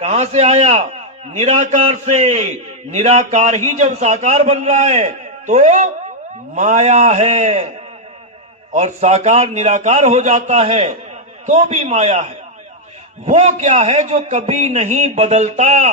कहां से आया? निराकार से। निराकार ही जब साकार बन रहा है तो माया है, और साकार निराकार हो जाता है तो भी माया है। वो क्या है जो कभी नहीं बदलता?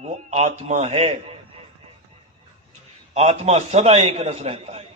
वो आत्मा है। आत्मा सदा एक रस रहता है।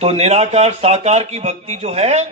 तो निराकार साकार की भक्ति जो है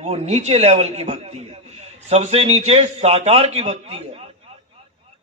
वो नीचे लेवल की भक्ति है। सबसे नीचे साकार की भक्ति है,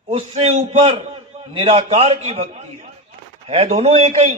उससे ऊपर निराकार की भक्ति है दोनों एक ही।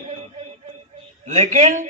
लेकिन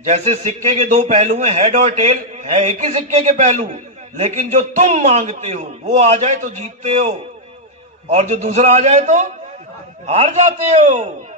जैसे सिक्के के दो पहलू हैं, हेड और टेल, है एक ही सिक्के के पहलू, लेकिन जो तुम मांगते हो वो आ जाए तो जीतते हो, और जो दूसरा आ जाए तो हार जाते हो।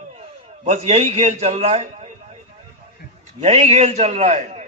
बस यही खेल चल रहा है, यही खेल चल रहा है।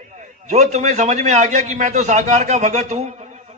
जो तुम्हें समझ में आ गया कि मैं तो साकार का भगत हूं,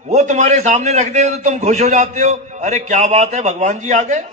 वो तुम्हारे सामने रख दे तो तुम खुश हो जाते हो, अरे क्या बात है, भगवान जी आ गए।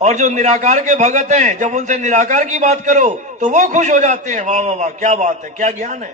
और जो निराकार के भगत हैं, जब उनसे निराकार की बात करो तो वो खुश हो जाते हैं, वाह वाह वाह, क्या बात है, क्या ज्ञान है।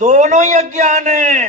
दोनों ही अज्ञान है,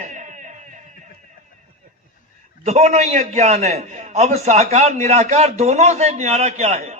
दोनों ही अज्ञान है। अब साकार निराकार दोनों से न्यारा क्या है?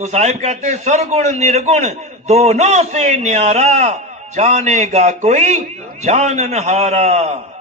तो साहिब कहते हैं सरगुण निर्गुण दोनों से न्यारा, जानेगा कोई जानन हारा।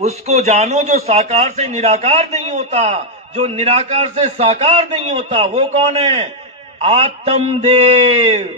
उसको जानो जो साकार से निराकार नहीं होता, जो निराकार से साकार नहीं होता। वो कौन है? आत्मदेव,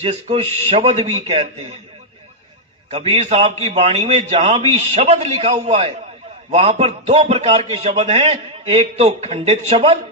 जिसको शब्द भी कहते हैं। कबीर साहब की वाणी में जहां भी शब्द लिखा हुआ है वहां पर दो प्रकार के शब्द हैं, एक तो खंडित शब्द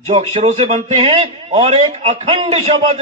जो अक्षरों से बनते हैं, और एक अखंड शब्द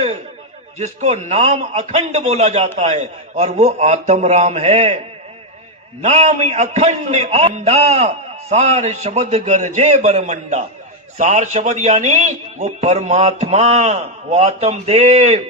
जिसको नाम अखंड बोला जाता है, और वो आत्म राम है। नाम अखंड अंडा, सार शब्द गरजे बरमंडा। सार शब्द यानी वो परमात्मा, वो आत्म देव।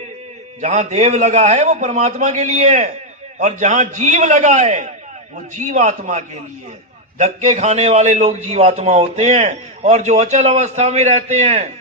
जहां देव लगा है वो परमात्मा के लिए है, और जहां जीव लगा है वो जीवात्मा के लिए है। धक्के खाने वाले लोग जीवात्मा होते हैं, और जो अचल अवस्था में रहते हैं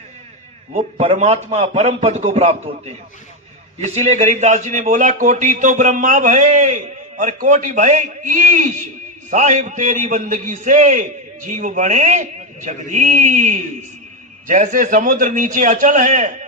वो परमात्मा परम पद को प्राप्त होते हैं। इसीलिए गरीबदास जी ने बोला, कोटि तो ब्रह्मा भय और कोटि भय ईश, साहिब तेरी बंदगी से जीव बने जगदीश। जैसे समुद्र नीचे अचल है,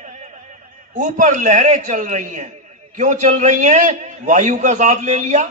ऊपर लहरें चल रही हैं। क्यों चल रही हैं? वायु का साथ ले लिया,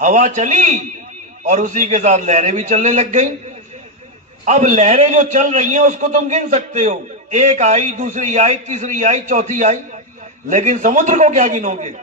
हवा चली और उसी के साथ लहरें भी चलने लग गई। अब लहरें जो चल रही हैं उसको तुम गिन सकते हो, एक आई, दूसरी आई, तीसरी आई, चौथी आई, लेकिन समुद्र को क्या गिनोगे?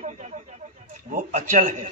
वो अचल है।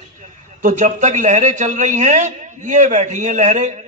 तो जब तक लहरें चल रही हैं, ये बैठी हैं लहरें,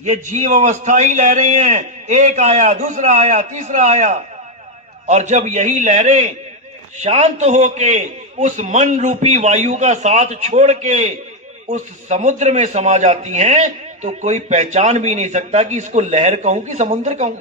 ये जीव अवस्था ही लहरें हैं। एक आया, दूसरा आया, तीसरा आया, और जब यही लहरें शांत होके उस मन रूपी वायु का साथ छोड़ के उस समुद्र में समा जाती हैं, तो कोई पहचान भी नहीं सकता कि इसको लहर कहूं कि समुद्र कहूं,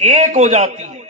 एक हो जाती है।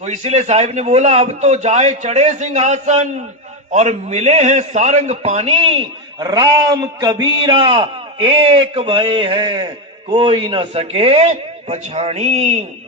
तो इसलिए साहिब ने बोला, अब तो जाए चढ़े सिंहासन और मिले हैं सारंग पानी, राम कबीरा एक भय है कोई न सके पछाणी।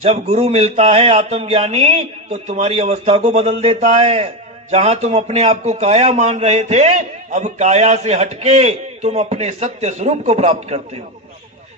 जब गुरु मिलता है आत्मज्ञानी तो तुम्हारी अवस्था को बदल देता है। जहां तुम अपने आप को काया मान रहे थे, अब काया से हटके तुम अपने सत्य स्वरूप को प्राप्त करते हो।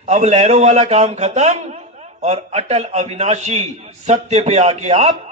अब लहरों वाला काम खत्म और अटल अविनाशी सत्य पे आके आप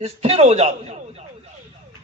स्थिर हो जाते हो।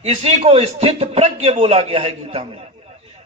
इसी को स्थित प्रज्ञ बोला गया है गीता में।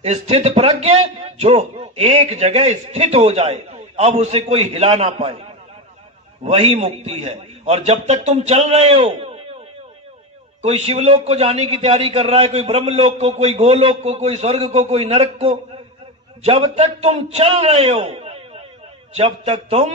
स्थित प्रज्ञ जो एक जगह स्थित हो जाए, अब उसे कोई हिला ना पाए, वही मुक्ति है। और जब तक तुम चल रहे हो, कोई शिवलोक को जाने की तैयारी कर रहा है, कोई ब्रह्मलोक को, कोई गोलोक को, कोई स्वर्ग को, कोई नरक को, जब तक तुम चल रहे हो, जब तक तुम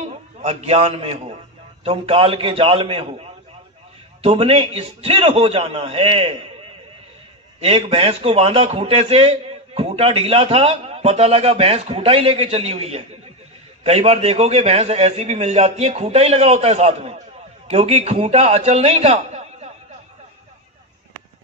अज्ञान में हो, तुम काल के जाल में हो, तुमने स्थिर हो जाना है। एक भैंस को बांधा खूंटे से, खूंटा ढीला था, पता लगा भैंस खूंटा ही लेके चली हुई है। कई बार देखोगे भैंस ऐसी भी मिल जाती है, खूंटा ही लगा होता है साथ में, क्योंकि खूंटा अचल नहीं था।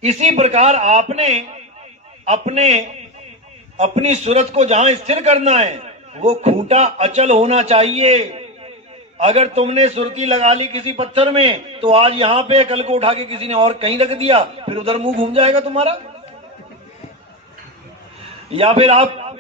इसी प्रकार आपने अपनी सूरत को जहां स्थिर करना है, वो खूंटा अचल होना चाहिए। अगर तुमने सुरती लगा ली किसी पत्थर में, तो आज यहां पे, कल को उठा के किसी ने और कहीं रख दिया, फिर उधर मुंह घूम जाएगा तुम्हारा। या फिर आप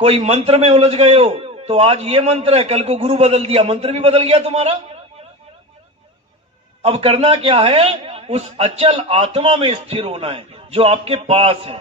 कोई मंत्र में उलझ गए हो, तो आज ये मंत्र है, कल को गुरु बदल दिया, मंत्र भी बदल गया तुम्हारा। अब करना क्या है? उस अचल आत्मा में स्थिर होना है जो आपके पास है।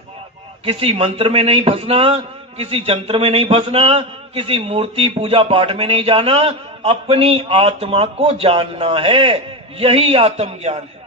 किसी मंत्र में नहीं फंसना, किसी जंत्र में नहीं फंसना, किसी मूर्ति पूजा पाठ में नहीं जाना, अपनी आत्मा को जानना है। यही आत्मज्ञान है।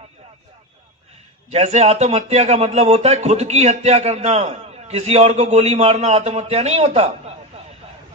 जैसे आत्महत्या का मतलब होता है खुद की हत्या करना, किसी और को गोली मारना आत्महत्या नहीं होता।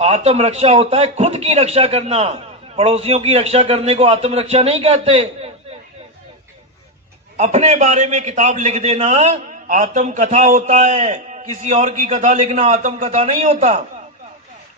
आत्म रक्षा होता है खुद की रक्षा करना। पड़ोसियों की रक्षा करने को आत्मरक्षा नहीं कहते। अपने बारे में किताब लिख देना आत्म कथा होता है, किसी और की कथा लिखना आत्म कथा नहीं होता।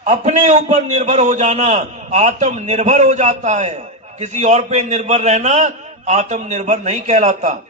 अपने ऊपर निर्भर हो जाना आत्म निर्भर हो जाता है। किसी और पे निर्भर रहना आत्मनिर्भर नहीं कहलाता।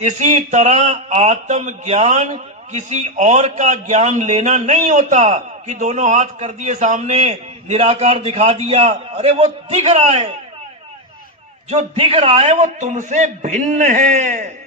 इसी तरह आत्म ज्ञान किसी और का ज्ञान लेना नहीं होता कि दोनों हाथ कर दिए सामने, निराकार दिखा दिया, अरे वो दिख रहा है, जो दिख रहा है वो तुमसे भिन्न है,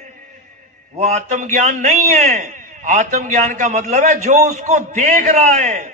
वो आत्मज्ञान नहीं है। आत्मज्ञान का मतलब है जो उसको देख रहा है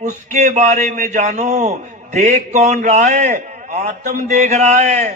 उसके बारे में जानो। देख कौन रहा है? आत्म देख रहा है,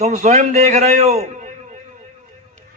तुम स्वयं देख रहे हो।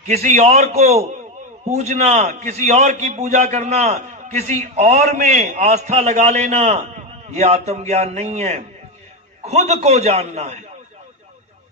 किसी और को पूजना, किसी और की पूजा करना, किसी और में आस्था लगा लेना, ये आत्मज्ञान नहीं है। खुद को जानना है।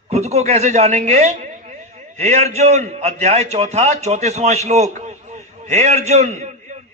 खुद को कैसे जानेंगे? हे अर्जुन, अध्याय 4 34वां श्लोक। हे अर्जुन,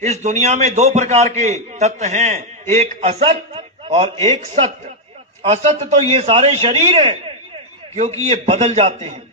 इस दुनिया में 2 प्रकार के तत्व हैं, एक असत और एक सत्य। असत तो ये सारे शरीर है, क्योंकि ये बदल जाते हैं।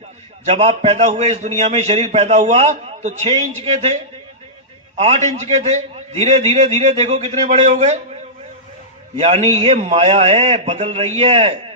जब आप पैदा हुए इस दुनिया में, शरीर पैदा हुआ तो 6 इंच के थे, 8 इंच के थे, धीरे धीरे धीरे देखो कितने बड़े हो गए। यानी ये माया है, बदल रही है।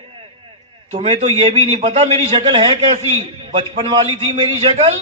तुम्हें तो ये भी नहीं पता मेरी शक्ल है कैसी। बचपन वाली थी मेरी शक्ल,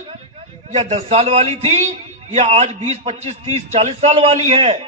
या 10 साल वाली थी, या आज 20, 25, 30, 40 साल वाली है,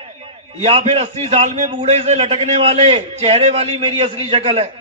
या फिर 80 साल में बूढ़े से लटकने वाले चेहरे वाली मेरी असली शक्ल है।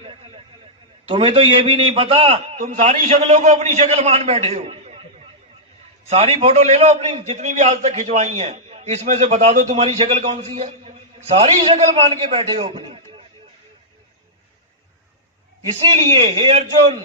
तुम्हें तो ये भी नहीं पता। तुम सारी शक्लों को अपनी शक्ल मान बैठे हो। सारी फोटो ले लो अपनी, जितनी भी आज तक खिंचवाई हैं, इसमें से बता दो तुम्हारी शक्ल कौन सी है। सारी शक्ल मान के बैठे हो अपनी। इसीलिए हे अर्जुन,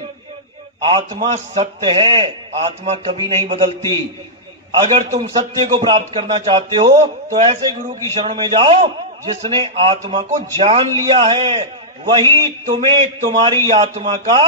आत्मा सत्य है, आत्मा कभी नहीं बदलती। अगर तुम सत्य को प्राप्त करना चाहते हो तो ऐसे गुरु की शरण में जाओ जिसने आत्मा को जान लिया है। वही तुम्हें तुम्हारी आत्मा का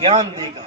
ज्ञान देगा,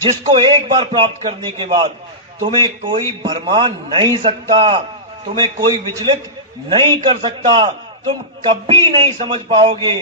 जिसको एक बार प्राप्त करने के बाद तुम्हें कोई भरमा नहीं सकता, तुम्हें कोई विचलित नहीं कर सकता। तुम कभी नहीं समझ पाओगे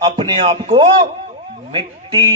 अपने आप को मिट्टी,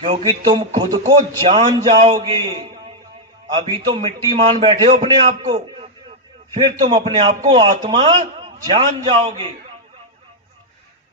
क्योंकि तुम खुद को जान जाओगे। अभी तो मिट्टी मान बैठे हो अपने आप को, फिर तुम अपने आप को आत्मा जान जाओगे।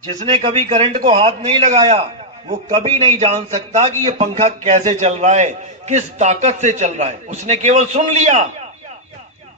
जिसने कभी करंट को हाथ नहीं लगाया वो कभी नहीं जान सकता कि ये पंखा कैसे चल रहा है, किस ताकत से चल रहा है। उसने केवल सुन लिया,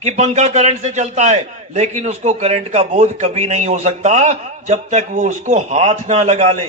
कि पंखा करंट से चलता है, लेकिन उसको करंट का बोध कभी नहीं हो सकता जब तक वो उसको हाथ ना लगा ले।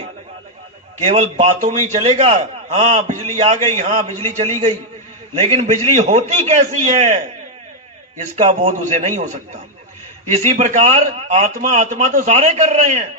केवल बातों में ही चलेगा, हाँ बिजली आ गई, हाँ बिजली चली गई, लेकिन बिजली होती कैसी है इसका बोध उसे नहीं हो सकता। इसी प्रकार आत्मा आत्मा तो सारे कर रहे हैं,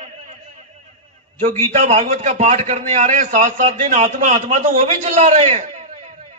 जो गीता भागवत का पाठ करने आ रहे हैं 7-7 दिन, आत्मा आत्मा तो वो भी चिल्ला रहे हैं,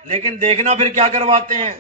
लेकिन देखना फिर क्या करवाते हैं।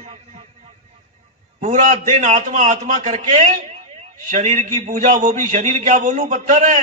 पूरा दिन आत्मा आत्मा करके शरीर की पूजा, वो भी शरीर क्या बोलूं, पत्थर है,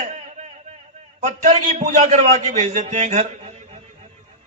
पत्थर की पूजा करवा के भेज देते हैं घर।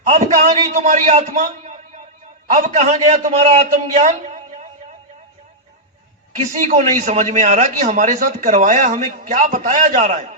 अब कहां गई तुम्हारी आत्मा, अब कहां गया तुम्हारा आत्मज्ञान? किसी को नहीं समझ में आ रहा कि हमारे साथ करवाया, हमें क्या बताया जा रहा है,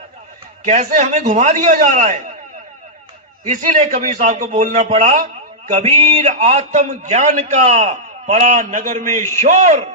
कैसे हमें घुमा दिया जा रहा है। इसीलिए कबीर साहब को बोलना पड़ा, कबीर आत्म ज्ञान का पड़ा नगर में शोर,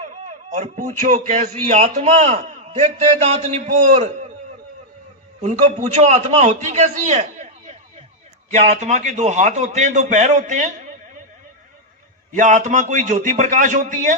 और पूछो कैसी आत्मा, देखते दांत निपोर। उनको पूछो आत्मा होती कैसी है? क्या आत्मा के 2 हाथ होते हैं, 2 पैर होते हैं, या आत्मा कोई ज्योति प्रकाश होती है?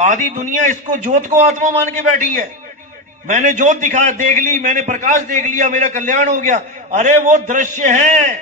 आधी दुनिया इसको ज्योत को आत्मा मान के बैठी है। मैंने ज्योत देख ली, मैंने प्रकाश देख लिया, मेरा कल्याण हो गया। अरे वो दृश्य है,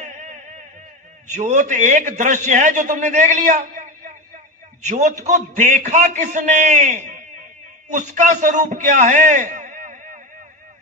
ज्योत एक दृश्य है जो तुमने देख लिया। ज्योत को देखा किसने, उसका स्वरूप क्या है?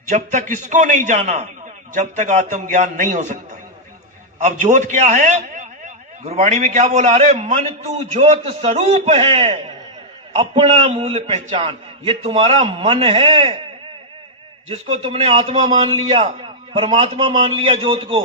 जब तक इसको नहीं जाना, जब तक आत्मज्ञान नहीं हो सकता। अब ज्योत क्या है? गुरबाणी में क्या बोला? अरे मन तू ज्योत स्वरूप है, अपना मूल पहचान। ये तुम्हारा मन है जिसको तुमने आत्मा मान लिया, परमात्मा मान लिया ज्योत को।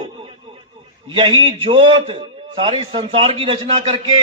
यही ज्योत सारी संसार की रचना करके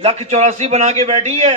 184 बना के बैठी है।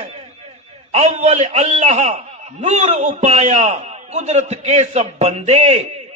अव्वल अल्लाह नूर उपाया, कुदरत के सब बंदे,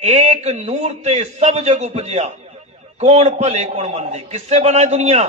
एक नूर ते सब जग उपजया। कौन भले कौन मंदे। किससे बना है दुनिया?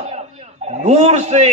नूर से।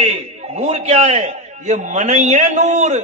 नूर क्या है? ये मन ही है नूर।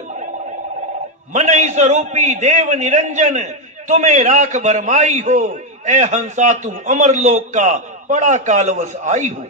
मन ही स्वरूपी देव निरंजन, तुम्हें राख भरमाई हो, ए हंसा तू अमर लोक का बड़ा कालवश आई हो।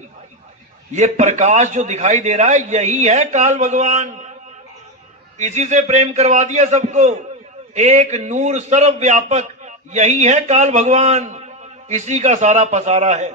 ये प्रकाश जो दिखाई दे रहा है, यही है काल भगवान। इसी से प्रेम करवा दिया सबको। एक नूर सर्वव्यापक, यही है काल भगवान। इसी का सारा पसारा है।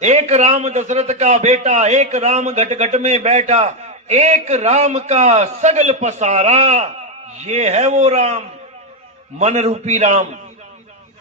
एक राम दशरथ का बेटा, एक राम घट घट में बैठा, एक राम का सगल पसारा। ये है वो राम, मन रूपी राम।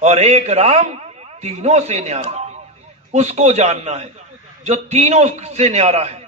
और एक राम तीनों से न्यारा, उसको जानना है जो तीनों से न्यारा है।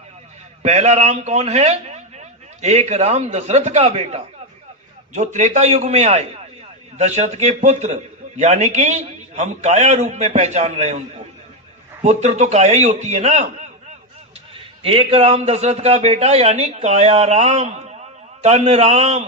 पहला राम कौन है? एक राम दशरथ का बेटा, जो त्रेता युग में आए, दशरथ के पुत्र, यानी कि हम काया रूप में पहचान रहे हैं उनको। पुत्र तो काया ही होती है ना। एक राम दशरथ का बेटा यानी काया राम, तन राम।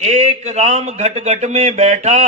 एक राम घट घट में बैठा।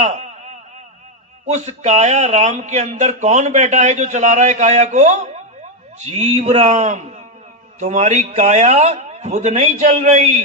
उस काया राम के अंदर कौन बैठा है जो चला रहा है काया को? जीव राम। तुम्हारी काया खुद नहीं चल रही।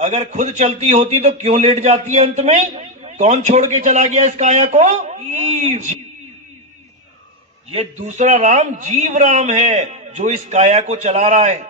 अगर खुद चलती होती तो क्यों लेट जाती है अंत में? कौन छोड़ के चला गया इस काया को? जीव। ये दूसरा राम जीव राम है जो इस काया को चला रहा है।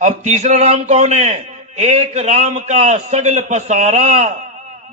अब तीसरा राम कौन है? एक राम का सगल पसारा।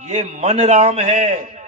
ये मन राम है।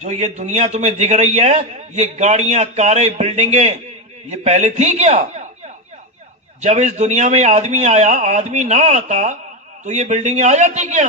जो ये दुनिया तुम्हें दिख रही है, ये गाड़ियां, कारें, बिल्डिंगें, ये पहले थी क्या? जब इस दुनिया में आदमी आया, आदमी ना आता तो ये बिल्डिंगें आ जाती क्या?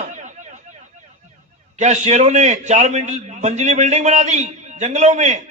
क्या शेरों ने 4 मंजिली बिल्डिंग बना दी जंगलों में?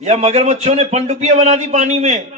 या मगरमच्छों ने पनडुब्बियां बना दी पानी में?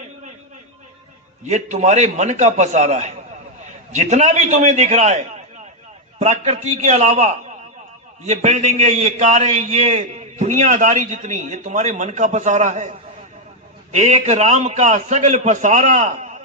ये तुम्हारे मन का पसारा है। जितना भी तुम्हें दिख रहा है प्रकृति के अलावा, ये बिल्डिंगें, ये कारें, ये दुनियादारी जितनी, ये तुम्हारे मन का पसारा है। एक राम का सगल पसारा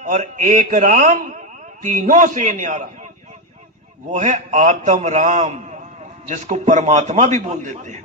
और एक राम तीनों से न्यारा, वो है आत्म राम, जिसको परमात्मा भी बोल देते हैं।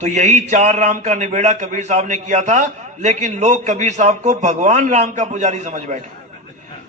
तो यही 4 राम का निबेड़ा कबीर साहब ने किया था। लेकिन लोग कबीर साहब को भगवान राम का पुजारी समझ बैठे,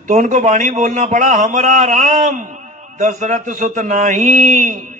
तो उनको वाणी बोलना पड़ा, हमारा राम दशरथ सुत नाही।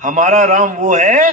हमारा राम वो है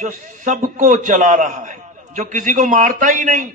जो सबको चला रहा है, जो किसी को मारता ही नहीं,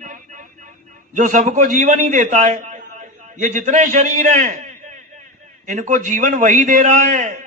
जो सबको जीवन ही देता है। ये जितने शरीर हैं, इनको जीवन वही दे रहा है,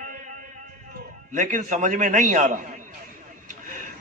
लेकिन समझ में नहीं आ रहा।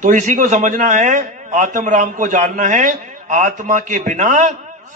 तो इसी को समझना है, आत्म राम को जानना है, आत्मा के बिना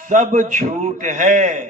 सब झूठ है।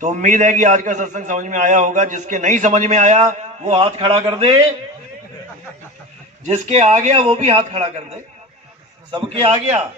तो उम्मीद है कि आज का सत्संग समझ में आया होगा। जिसके नहीं समझ में आया वो हाथ खड़ा कर दे, जिसके आ गया वो भी हाथ खड़ा कर दे। सबके आ गया,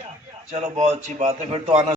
चलो बहुत अच्छी बात है, फिर तो आना